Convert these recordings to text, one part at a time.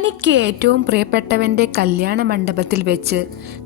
തനിക്ക് ഏറ്റവും പ്രിയപ്പെട്ടവൻ്റെ കല്യാണ മണ്ഡപത്തിൽ വെച്ച്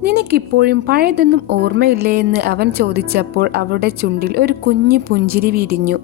നിനക്കിപ്പോഴും പഴയതൊന്നും ഓർമ്മയില്ലേ എന്ന് അവൻ ചോദിച്ചപ്പോൾ അവളുടെ ചുണ്ടിൽ ഒരു കുഞ്ഞു പുഞ്ചിരി വിരിഞ്ഞു.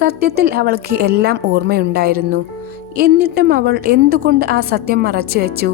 സത്യത്തിൽ അവൾക്ക് എല്ലാം ഓർമ്മയുണ്ടായിരുന്നു. എന്നിട്ടും അവൾ എന്തുകൊണ്ട് ആ സത്യം മറച്ചു വെച്ചു?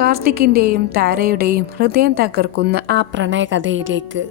കാർത്തിക്കിൻ്റെയും താരയുടെയും ഹൃദയം തകർക്കുന്ന ആ പ്രണയകഥയിലേക്ക്.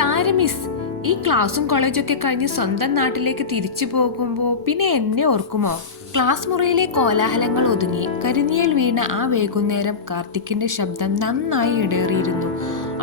താര മിസ്, ഈ ക്ലാസ്സും കോളേജൊക്കെ കഴിഞ്ഞ് സ്വന്തം നാട്ടിലേക്ക് തിരിച്ചു പോകുമ്പോൾ പിന്നെ എന്നെ ഓർക്കുമോ? ക്ലാസ് മുറിയിലെ കോലാഹലങ്ങൾ ഒതുങ്ങി കരിനിയൽ വീണ ആ വൈകുന്നേരം കാർത്തിക്കിന്റെ ശബ്ദം നന്നായി ഇടേറിയിരുന്നു.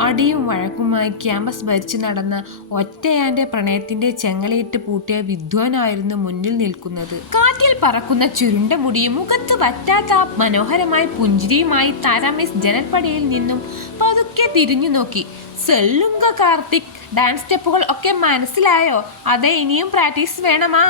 അടിയും വഴക്കുമായി ക്യാമ്പസ് ഭരിച്ചു നടന്ന ഒറ്റയാന്റെ പ്രണയത്തിന്റെ ചെങ്ങലയിട്ട് പൂട്ടിയ വിദ്വാനായിരുന്നു മുന്നിൽ നിൽക്കുന്നത്. കാറ്റിൽ പറക്കുന്ന ചുരുണ്ട മുടിയും മുഖത്ത് വറ്റാത്ത മനോഹരമായ പുഞ്ചിരിയുമായി താര മിസ് ജനൽപ്പടിയിൽ നിന്നും പതുക്കെ തിരിഞ്ഞു നോക്കി. സെല്ലുങ്ക കാർത്തിക്, ഡാൻസ് സ്റ്റെപ്പുകൾ ഒക്കെ മനസ്സിലായോ? അതെ, ഇനിയും പ്രാക്ടീസ് വേണമാ?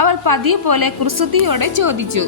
അവൾ പതിയെ പോലെ കുസൃതിയോടെ ചോദിച്ചു.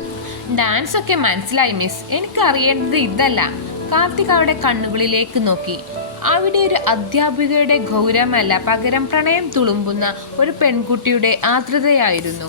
ഡാൻസ് ഒക്കെ മനസ്സിലായി മിസ്, എനിക്ക് അറിയേണ്ടത് ഇതല്ല. കാർത്തിക് അവളുടെ കണ്ണുകളിലേക്ക് നോക്കി. അവിടെ ഒരു അധ്യാപികയുടെ ഗൗരവമല്ല, പകരം പ്രണയം തുളുമ്പുന്ന ഒരു പെൺകുട്ടിയുടെ ആർദ്രതയായിരുന്നു.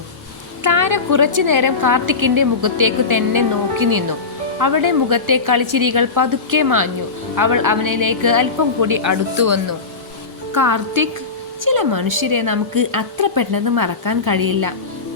താര കുറച്ചു നേരം കാർത്തിക്കിന്റെ മുഖത്തേക്ക് തന്നെ നോക്കി നിന്നു. അവളുടെ മുഖത്തെ കളിച്ചിരികൾ പതുക്കെ മാഞ്ഞു. അവൾ അവനിലേക്ക് അല്പം കൂടി അടുത്തു വന്നു. കാർത്തിക്, ചില മനുഷ്യരെ നമുക്ക് അത്ര പെട്ടെന്ന് മറക്കാൻ കഴിയില്ല.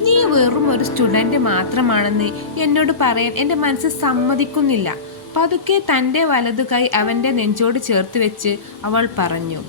നീ വെറും ഒരു സ്റ്റുഡൻറ് മാത്രമാണെന്ന് എന്നോട് പറയാൻ എൻ്റെ മനസ്സ് സമ്മതിക്കുന്നില്ല. പതുക്കെ തൻ്റെ വലതു കൈ അവൻ്റെ നെഞ്ചോട് ചേർത്ത് വെച്ച് അവൾ പറഞ്ഞു.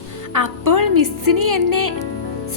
അപ്പോൾ മിസ്സിനി എന്നെ?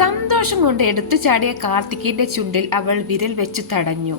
സന്തോഷം കൊണ്ട് എടുത്തു ചാടിയ കാർത്തിക്കിൻ്റെ ചുണ്ടിൽ അവൾ വിരൽ വെച്ചു തടഞ്ഞു.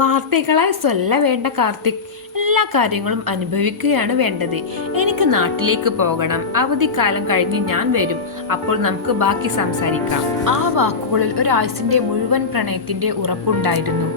വാർത്തകളാൽ സ്വല്ല വേണ്ട കാർത്തിക്, എല്ലാ കാര്യങ്ങളും അനുഭവിക്കുകയാണ് വേണ്ടത്. എനിക്ക് നാട്ടിലേക്ക് പോകണം. അവധിക്കാലം കഴിഞ്ഞ് ഞാൻ വരും. അപ്പോൾ നമുക്ക് ബാക്കി സംസാരിക്കാം. ആ വാക്കുകളിൽ ഒരാഴ്ചന്റെ മുഴുവൻ പ്രണയത്തിന്റെ ഉറപ്പുണ്ടായിരുന്നു.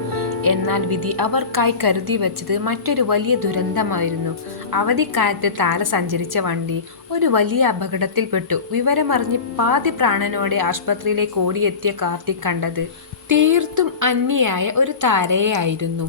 എന്നാൽ വിധി അവർക്കായി കരുതി വെച്ചത് മറ്റൊരു വലിയ ദുരന്തമായിരുന്നു. അവധിക്കാലത്ത് താര സഞ്ചരിച്ച വണ്ടി ഒരു വലിയ അപകടത്തിൽപ്പെട്ടു. വിവരമറിഞ്ഞ് പാതി പ്രാണനോടെ ആശുപത്രിയിലേക്ക് ഓടിയെത്തിയ കാർത്തിക് കണ്ടത് തീർത്തും അന്യയായ ഒരു താരയായിരുന്നു.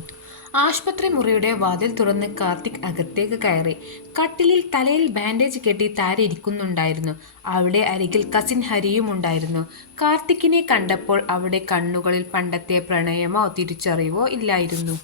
ആശുപത്രി മുറിയുടെ വാതിൽ തുറന്ന് കാർത്തിക് അകത്തേക്ക് കയറി. കട്ടിലിൽ തലയിൽ ബാൻഡേജ് കെട്ടി താര ഇരിക്കുന്നുണ്ടായിരുന്നു. അവിടെ അരികിൽ കസിൻ ഹരിയും ഉണ്ടായിരുന്നു. കാർത്തിക്കിനെ കണ്ടപ്പോൾ അവിടെ കണ്ണുകളിൽ പണ്ടത്തെ പ്രണയമോ തിരിച്ചറിവോ ഇല്ലായിരുന്നു.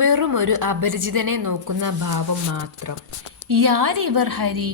വെറും ഒരു അപരിചിതനെ നോക്കുന്ന ഭാവം മാത്രം. യാരിവർ ഹരി?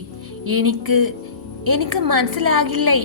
എനിക്ക് മനസ്സിലാകില്ലേ?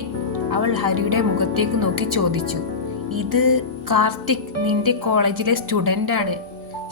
അവൾ ഹരിയുടെ മുഖത്തേക്ക് നോക്കി ചോദിച്ചു. ഇത് കാർത്തിക്, നിന്റെ കോളേജിലെ സ്റ്റുഡൻ്റ് ആണ്.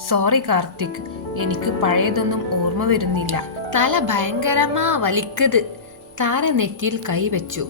സോറി കാർത്തിക്, എനിക്ക് പഴയതൊന്നും ഓർമ്മ വരുന്നില്ല. തല ഭയങ്കരമാ വലിക്കത്. താര നെറ്റിയിൽ കൈവച്ചു.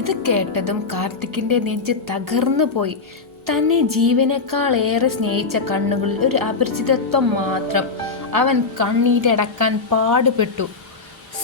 ഇത് കേട്ടതും കാർത്തിക്കിന്റെ നെഞ്ച് തകർന്നു പോയി. തന്നെ ജീവനേക്കാൾ ഏറെ സ്നേഹിച്ച കണ്ണുകളിൽ ഒരു അപരിചിതത്വം മാത്രം. അവൻ കണ്ണീരടക്കാൻ പാടുപെട്ടു.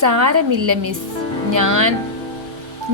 സാരമില്ല മിസ്,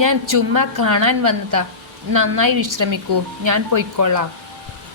ഞാൻ ചുമ്മാ കാണാൻ വന്നതാ. നന്നായി വിശ്രമിക്കൂ, ഞാൻ പോയിക്കൊള്ളാം.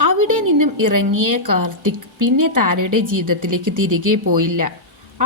അവിടെ നിന്നും ഇറങ്ങിയ കാർത്തിക് പിന്നെ താരയുടെ ജീവിതത്തിലേക്ക് തിരികെ പോയില്ല.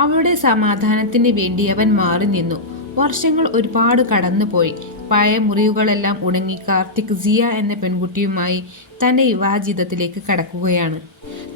അവളുടെ സമാധാനത്തിന് വേണ്ടി അവൻ മാറി നിന്നു. വർഷങ്ങൾ ഒരുപാട് കടന്നുപോയി. പഴയ മുറിവുകളെല്ലാം ഉണങ്ങി കാർത്തിക് സിയ എന്ന പെൺകുട്ടിയുമായി തൻ്റെ വിവാഹ ജീവിതത്തിലേക്ക് കടക്കുകയാണ്.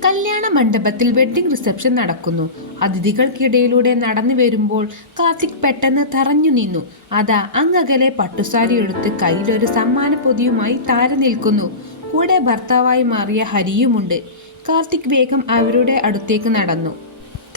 കല്യാണ മണ്ഡപത്തിൽ വെഡ്ഡിംഗ് റിസപ്ഷൻ നടക്കുന്നു. അതിഥികൾക്കിടയിലൂടെ നടന്നു വരുമ്പോൾ കാർത്തിക് പെട്ടെന്ന് തറഞ്ഞു നിന്നു. അതാ അങ്ങകലെ പട്ടുസാരി എടുത്ത് കയ്യിലൊരു സമ്മാന പൊതിയുമായി താര നിൽക്കുന്നു. കൂടെ ഭർത്താവായി മാറിയ ഹരിയുമുണ്ട്. കാർത്തിക് വേഗം അവരുടെ അടുത്തേക്ക് നടന്നു.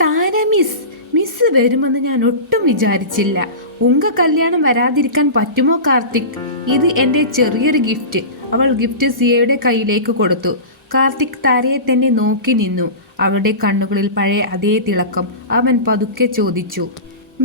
താര മിസ് വരുമെന്ന് ഞാൻ ഒട്ടും വിചാരിച്ചില്ല. ഉങ്ക കല്യാണം വരാതിരിക്കാൻ പറ്റുമോ കാർത്തിക്? ഇത് എൻ്റെ ചെറിയൊരു ഗിഫ്റ്റ്. അവൾ ഗിഫ്റ്റ് സിയയുടെ കയ്യിലേക്ക് കൊടുത്തു. കാർത്തിക് താരയെ തന്നെ നോക്കി നിന്നു. അവളുടെ കണ്ണുകളിൽ പഴയ അതേ തിളക്കം. അവൻ പതുക്കെ ചോദിച്ചു,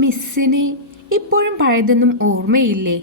മിസ്സിന് ഇപ്പോഴും പഴയതൊന്നും ഓർമ്മയില്ലേ?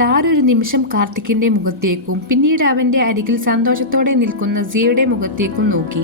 താര ഒരു നിമിഷം കാർത്തിക്കിന്റെ മുഖത്തേക്കും പിന്നീട് അവന്റെ അരികിൽ സന്തോഷത്തോടെ നിൽക്കുന്ന സിയയുടെ മുഖത്തേക്കും നോക്കി.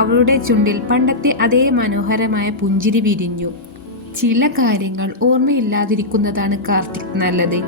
അവളുടെ ചുണ്ടിൽ പണ്ടത്തെ അതേ മനോഹരമായ പുഞ്ചിരി വിരിഞ്ഞു. ചില കാര്യങ്ങൾ ഓർമ്മയില്ലാതിരിക്കുന്നതാണ് കാർത്തിക് നല്ലത്.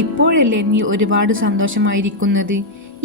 ഇപ്പോഴല്ലേ നീ ഒരുപാട് സന്തോഷമായിരിക്കുന്നത്?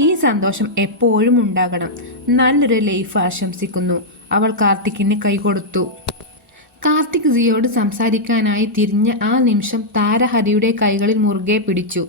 ഈ സന്തോഷം എപ്പോഴും ഉണ്ടാകണം. നല്ലൊരു ലൈഫ് ആശംസിക്കുന്നു. അവൾ കാർത്തിക്കിന് കൈകൊടുത്തു. കാർത്തിക് സിയോട് സംസാരിക്കാനായി തിരിഞ്ഞ ആ നിമിഷം താര ഹരിയുടെ കൈകളിൽ മുറുകെ പിടിച്ചു.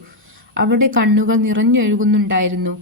അവളുടെ കണ്ണുകൾ നിറഞ്ഞൊഴുകുന്നുണ്ടായിരുന്നു.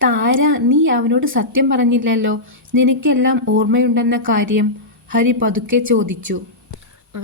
താര, നീ അവനോട് സത്യം പറഞ്ഞില്ലല്ലോ. നിനക്കെല്ലാം ഓർമ്മയുണ്ടെന്ന കാര്യം ഹരി പതുക്കെ ചോദിച്ചു.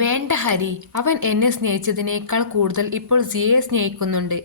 വേണ്ട ഹരി, അവൻ എന്നെ സ്നേഹിച്ചതിനേക്കാൾ കൂടുതൽ ഇപ്പോൾ സിയയെ സ്നേഹിക്കുന്നുണ്ട്.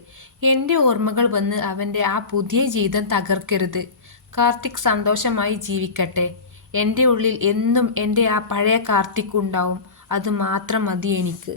എൻ്റെ ഓർമ്മകൾ വന്ന് അവൻ്റെ ആ പുതിയ ജീവിതം തകർക്കരുത്. കാർത്തിക് സന്തോഷമായി ജീവിക്കട്ടെ. എൻ്റെ ഉള്ളിൽ എന്നും എൻ്റെ ആ പഴയ കാർത്തിക് ഉണ്ടാവും. അത് മാത്രം മതി എനിക്ക്.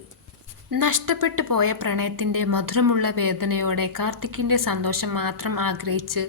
നഷ്ടപ്പെട്ടു പോയ പ്രണയത്തിൻ്റെ മധുരമുള്ള വേദനയോടെ കാർത്തിക്കിൻ്റെ സന്തോഷം മാത്രം ആഗ്രഹിച്ച്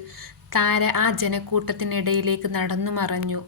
താര ആ ജനക്കൂട്ടത്തിനിടയിലേക്ക് നടന്നു മറഞ്ഞു.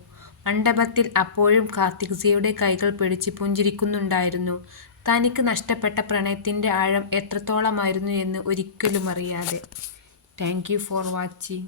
മണ്ഡപത്തിൽ അപ്പോഴും കാർത്തിക് സിയുടെ കൈകൾ പിടിച്ച് പുഞ്ചിരിക്കുന്നുണ്ടായിരുന്നു, തനിക്ക് നഷ്ടപ്പെട്ട പ്രണയത്തിൻ്റെ ആഴം എത്രത്തോളമായിരുന്നു എന്ന് ഒരിക്കലും അറിയാതെ. Thank you for watching.